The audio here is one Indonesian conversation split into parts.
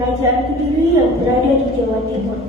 Kerajaan Kediri yang berada di Jawa Timur.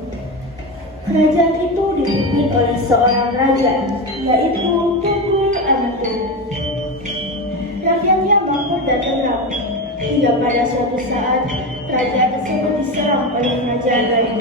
Kerajaan itu dipimpin oleh seorang raja, yaitu Tunggul Ametung. Rakyatnya makmur dan tenang, hingga pada suatu saat kerajaan tersebut diserang oleh kerajaan lain.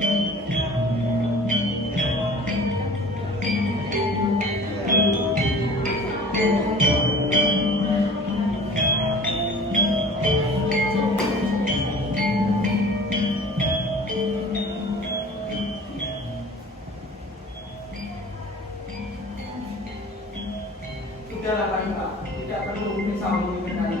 Sudahlah Pak, tidak perlu risau mengenai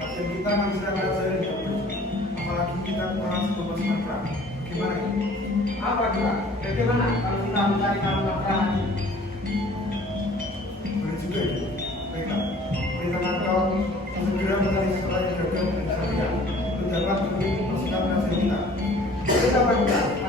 Pasien kita nggak bisa belajar apalagi kita kurang sebuah perang. Gimana ini? apa juga? Bagaimana kalau kita mencari kamu perang? Boleh juga ya. Baiklah, perintahkan kau segera mencari sekolah yang gagal dan syariah untuk dapat mendukung persiapan pasien kita. Kita Pak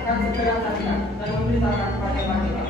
akan segera carikan dan memberitakan kepada Pak.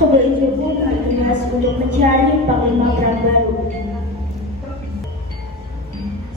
Kebeli itu pun bertugas untuk mencari panglima perang baru.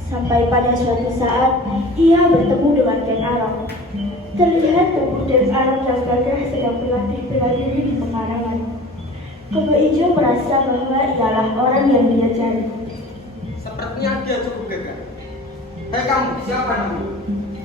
Sampai pada suatu saat, ia bertemu dengan Ken Arok. Terlihat tubuh Ken Arok yang gagah sedang berlatih bela diri di pekarangan. Kebeli Ijo merasa bahwa ialah orang yang dia cari. Sepertinya dia cukup gagah. Hei kamu, siapa namamu?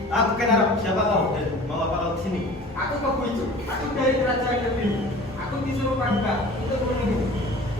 Aku Ken Arok, siapa kau dan mau apa kau kesini? Aku Kebo Ijo, aku dari kerajaan Kediri. Aku disuruh Pandega untuk menunggu,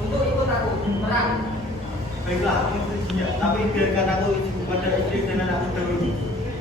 untuk ikut aku perang. Baiklah, aku setuju, tapi biarkan aku izin kepada istri dan anakku dahulu.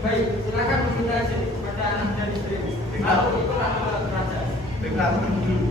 Baik, silakan meminta izin kepada anak dan istri. Aku ikutlah ke kerajaan. Baiklah, aku tunggu dulu.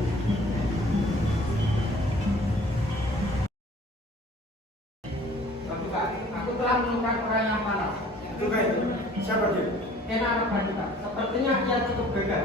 Pandega, aku telah menemukan orang yang pantas. Itu kayak siapa dia? Ken Arok Pandega, sepertinya dia cukup gagah.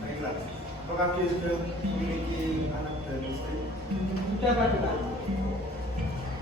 Baiklah, apakah dia sudah memiliki anak dan istri? Sudah Pandega,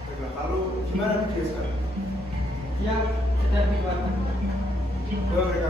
Baiklah, lalu gimana dia sekarang? dia sedang dikeluarkan. Bawa mereka.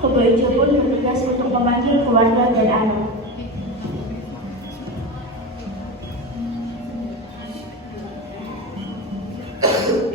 Kebeli Ijo pun bertugas untuk memanggil keluarga Ken Arok.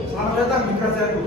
Selamat datang di kerajaanku.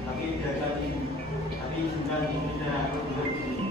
Tapi biarkan ini, tapi izinkan ini dan aku bersini.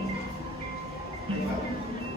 Baiklah,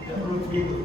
tidak perlu begitu.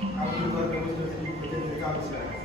Aku di luar kamu sudah jadi bagian dari kami sekarang.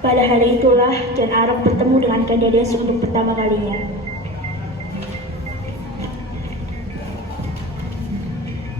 Pada hari itulah Ken Arok bertemu dengan Ken Dedes untuk pertama kalinya.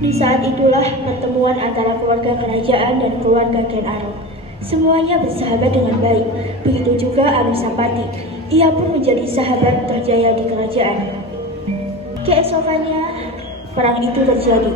Di saat itulah pertemuan antara keluarga kerajaan dan keluarga Ken Arok. Semuanya bersahabat dengan baik, begitu juga Anusapati. Ia pun menjadi sahabat terjaya di kerajaan. Keesokannya, perang itu terjadi,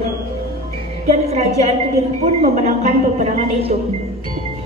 dan kerajaan Kediri pun memenangkan peperangan itu.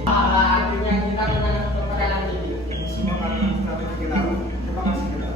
Akhirnya kita menang peperangan ini. Semua karena strategi kita. Terima kasih kita.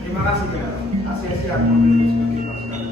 Terima kasih kita. Asia-asia aku memiliki seperti pasukan.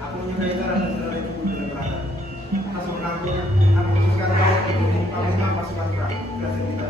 Aku menyukai cara dan strategi dalam perang. Atas menangnya, aku khususkan kau untuk panglima pasukan perang. Kasih kita.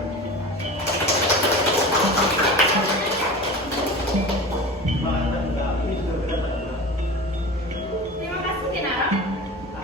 Terima kasih Ken Arok.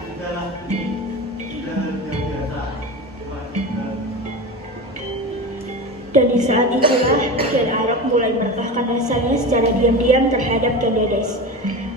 Sudahlah, ini sudah biasa. Dan di saat itulah Ken Arok mulai merekahkan rasanya secara diam-diam terhadap Ken Dedes.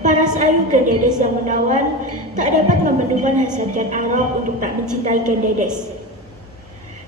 Paras ayu Ken Dedes yang menawan tak dapat membendungkan hasrat Ken Arok untuk tak mencintai Ken Dedes.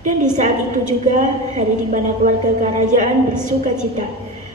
Dan di saat itu juga hari di mana keluarga kerajaan bersuka cita.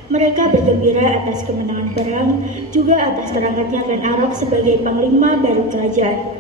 Mereka bergembira atas kemenangan perang, juga atas terangkatnya Ken Arok sebagai panglima baru kerajaan.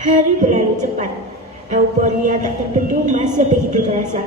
Hari berlalu cepat, euforia tak terbendung masih begitu terasa.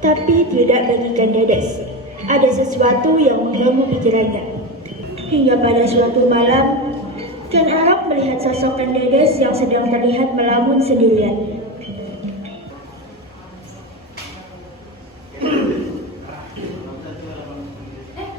Tapi tidak bagi Ken Dedes. Ada sesuatu yang mengganggu pikirannya. Hingga pada suatu malam, Ken Arok melihat sosok Ken Dedes yang sedang terlihat melamun sendirian.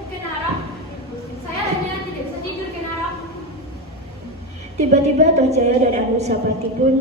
Ken Arok, saya hanya tidak bisa tidur, Ken Arok. Tiba-tiba Toh Jaya dan Anusapati pun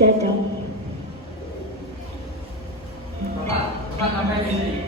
datang. Bapak ngapain di sini?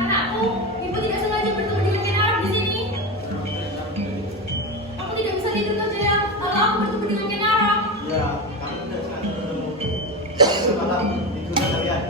Anakku, ibu tidak sengaja bertemu dengan Ken Arok di sini. Aku tidak bisa tidur, Toh Jaya, kalau aku bertemu dengan Ken Arok. Ya, kamu tidak sengaja bertemu. Malam itu kalian.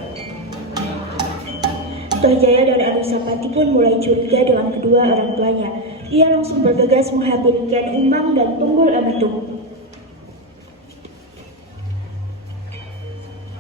Toh Jaya dan Anusapati pun mulai curiga dengan kedua orang tuanya. Ia langsung bergegas menghadirkan Umang dan Tunggul Ametung.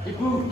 Ibu,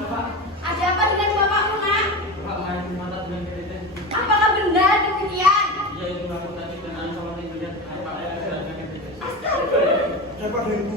Bapak. Ada apa dengan bapakmu, nak? Bapak main mata dengan Dedes. Apakah benar demikian? Ya itu aku tadi dan anak sama melihat apa yang sedang dengan Dedes. Siapa dari ibu?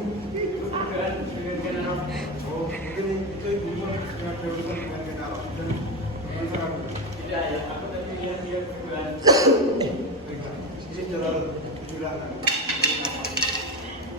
Dengan Arok. Oh, mungkin itu ibu yang berurusan dengan kenal dan masyarakat. Tidak ya, aku tadi lihat dia berdua. Sisi jalan juragan.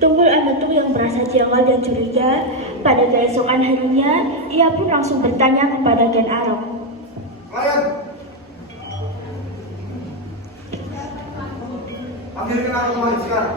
Tunggul Ametung yang merasa janggal dan curiga, pada keesokan harinya, ia pun langsung bertanya kepada Ken Arok. Layan. Panggil kenal kembali sekarang.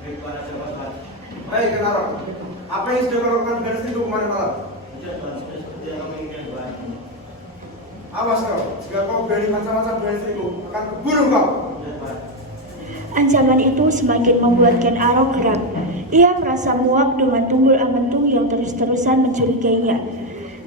Baik, para sahabat. Hei kenal. Apa yang sudah kau lakukan dari situ kemarin malam? Tidak, Tuhan, sudah seperti yang kami inginkan, Tuhan. Awas kau, jika kau berani macam-macam dari situ, akan kubunuh kau. Ya, Tuhan. Ancaman itu semakin membuat Ken Arok geram. Ia merasa muak dengan Tunggul Ametung yang terus-terusan mencurigainya.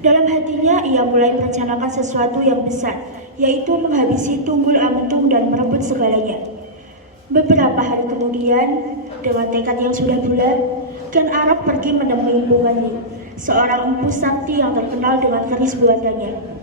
Dalam hatinya, ia mulai merencanakan sesuatu yang besar, yaitu menghabisi Tunggul Ametung dan merebut segalanya. Beberapa hari kemudian, dengan tekad yang sudah bulat, Ken Arok pergi menemui Ibu Gani, seorang empu sakti yang terkenal dengan keris buatannya.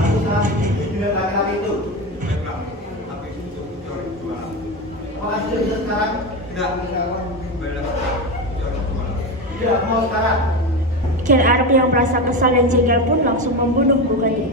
Aku salah dengan laki-laki itu. Baiklah, tapi itu cari jualan. Apakah sudah bisa sekarang? Tidak, sekarang mungkin bela cari jualan. Tidak, mau sekarang. Ken Arok yang merasa kesal dan jengkel pun langsung membunuh Ibu Gani.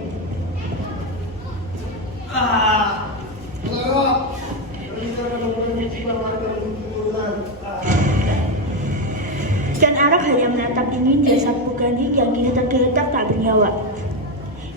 Ken Arok hanya menatap dingin jasad Bu Gani yang kini tergeletak tak bernyawa.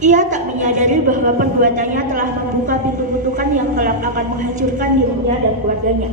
Ia tak menyadari bahwa perbuatannya telah membuka pintu kutukan yang kelak akan menghancurkan dirinya dan keluarganya.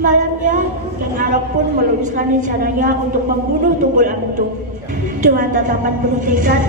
Malamnya, Ken Arok pun meluruskan rencananya untuk membunuh Tunggul Ametung. Dengan tatapan penuh tekad,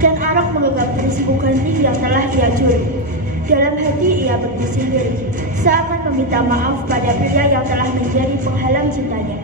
Ken Arok menggenggam keris Bu Gani yang telah ia curi. Dalam hati ia berbisik diri, seakan meminta maaf pada pria yang telah menjadi penghalang cintanya.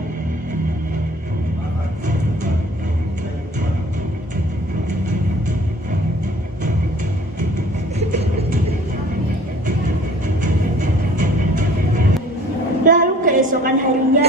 Lalu keesokan harinya,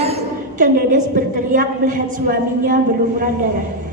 Ken Dedes berteriak melihat suaminya berlumuran darah.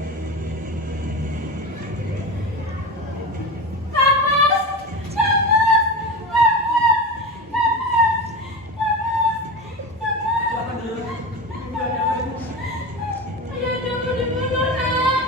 Ayah kamu dibunuh, nak.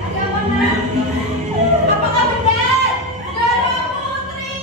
Ada apa, nak? Apakah benar? Darah putri.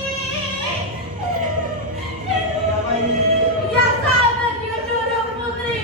Yang sabar dia darah putri.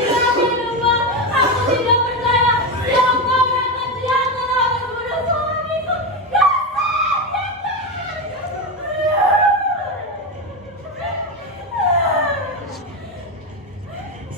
Ya Allah, aku tidak percaya. Siapa orang kejam telah membunuh suamiku?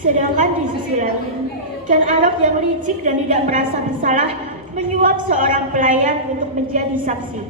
Sedangkan di sisi lain, Ken Arok yang licik dan tidak merasa bersalah menyuap seorang pelayan untuk menjadi saksi.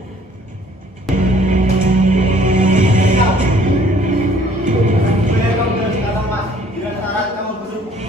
Boleh kamu bilang sekarang, Mas, dengan syarat kamu berbukti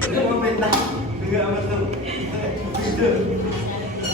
dengan pemerintah dengan betul. Begitu.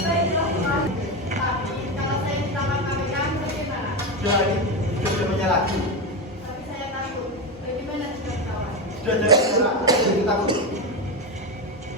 Baiklah, Mas. Tapi kalau saya ditangkap KPK, saya sudah punya lagi. Tapi saya takut. Bagaimana sikap kawan? Sudah jadi salah, jadi takut.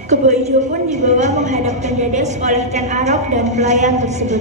Kebo Ijo pun dibawa menghadap Kandades oleh Ken Arok dan pelayan tersebut.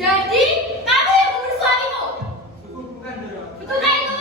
Jadi, kamu yang membunuh suamimu? Sungguh bukan, Doro. Betulkah itu?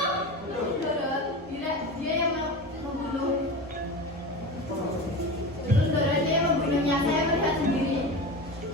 Doro, dia yang membunuh. Betul, Doro, dia yang membunuhnya. Saya melihat sendiri.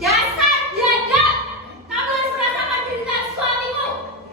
Dasar biadab! Kamu harus merasakan penderitaan suamimu.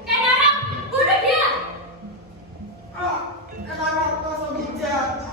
Kenapa? Bunuh dia! Kenapa kau bijak?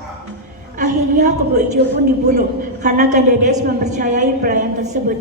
Akhirnya Kebo Ijo pun dibunuh karena Kandades mempercayai pelayan tersebut.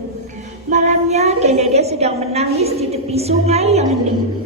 Malamnya Kandades sedang menangis di tepi sungai yang hening.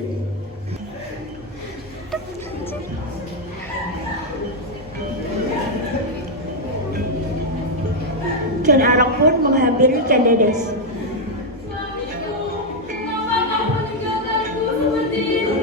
Ken Arok pun menghampiri Kandades. Suamiku, kenapa kamu meninggalkanku seperti ini?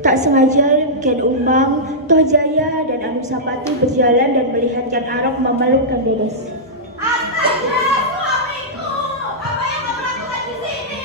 Tak sengaja Ken Umang, Tohjaya, dan Anusapati berjalan dan melihat Ken Arok memeluk Kandades. Astaga, suamiku! Apa yang kamu lakukan di sini?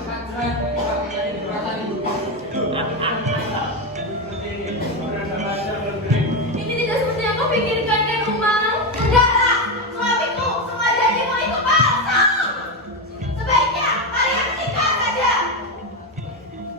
Sangat jahat, Bapak tidak diperasaan ibu. Ini tidak seperti yang kau pikirkan, kan, Umang? Enggaklah! Suamiku, semua janjimu itu palsu! Sebaiknya kalian menikah saja!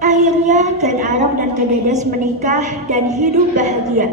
Akhirnya Ken Arok dan Kandades menikah dan hidup bahagia.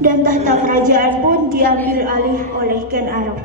Dan tahta kerajaan pun diambil alih oleh Ken Arok.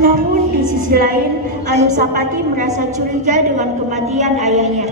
Namun di sisi lain, Anusapati merasa curiga dengan kematian ayahnya.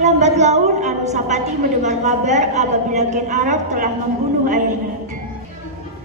Lambat laun Anusapati mendengar kabar apabila Ken Arok telah membunuh ayahnya.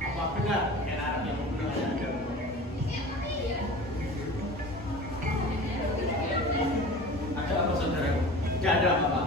Apa benar Ken Arok yang membunuh ayahnya? Ada apa, saudaraku? Tidak ada apa-apa.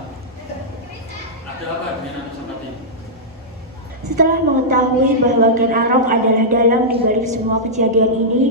Ada apa dengan Anusapati? Setelah mengetahui bahwa Ken Arok adalah dalang di balik semua kejadian ini,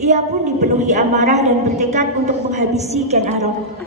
ia pun dipenuhi amarah dan bertekad untuk menghabisi Ken Arok.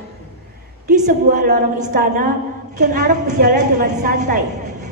Di sebuah lorong istana, Ken Arok berjalan dengan santai.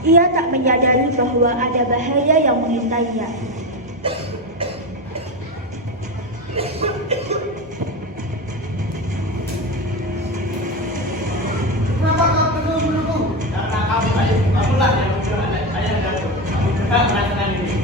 Ia tak menyadari bahwa ada bahaya yang mengintainya. Kenapa kau membunuhku? Karena kamulah yang membunuh anak saya dan kamu juga merasakan ini.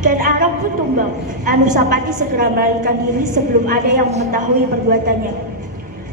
Ken Arok pun tumbang. Anusapati segera melarikan diri sebelum ada yang mengetahui perbuatannya.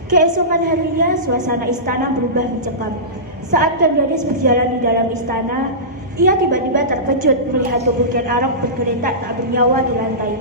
Keesokan harinya, suasana istana berubah mencekam. Saat Kandades berjalan di dalam istana, ia tiba-tiba terkejut melihat tubuh Ken Arok bergeletak tak bernyawa di lantai.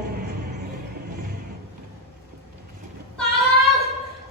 Tolong!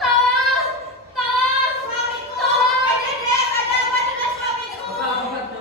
Tolong! Tolong! Suamiku! Kandades, ada apa dengan suamiku?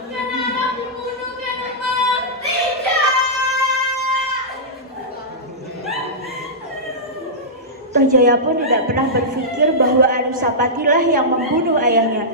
Ken Arok dibunuh, Ken Umang! Tidak! Tohjaya pun tidak pernah berpikir bahwa Anusapati lah yang membunuh ayahnya.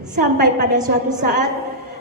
Sampai pada suatu saat,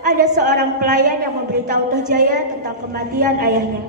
ada seorang pelayan yang memberitahu Tohjaya tentang kematian ayahnya.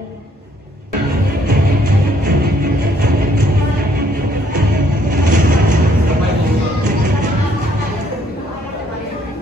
Apa itu?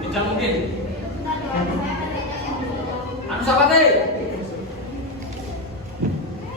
Tidak mungkin. Anusapati!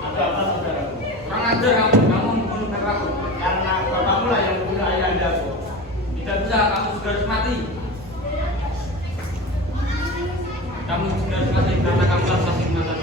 Ada apa, saudaraku? Kurang ajar kamu membunuh putraku. Karena bapakmu lah yang membunuh ayah andaku. Tidak bisa, kamu sudah harus mati. Kamu sudah harus mati karena kamu telah saksi mantan.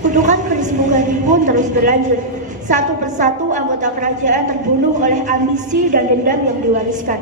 Kutukan keris Mughani pun terus berlanjut. Satu persatu anggota kerajaan terbunuh oleh ambisi dan dendam yang diwariskan.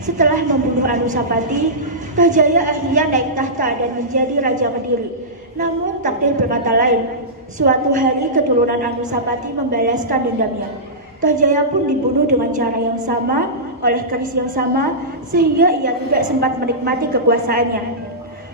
Setelah membunuh Anusapati, Tohjaya akhirnya naik tahta dan menjadi Raja Kediri. Namun takdir berkata lain. Suatu hari keturunan Anusapati membalaskan dendamnya. Tohjaya pun dibunuh dengan cara yang sama, oleh keris yang sama, sehingga ia tidak sempat menikmati kekuasaannya.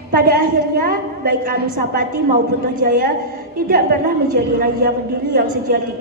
Pada akhirnya, baik Anusapati maupun Tohjaya tidak pernah menjadi Raja Kediri yang sejati.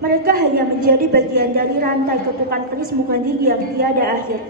Mereka hanya menjadi bagian dari rantai ketukan keris Mugandin yang tiada akhir.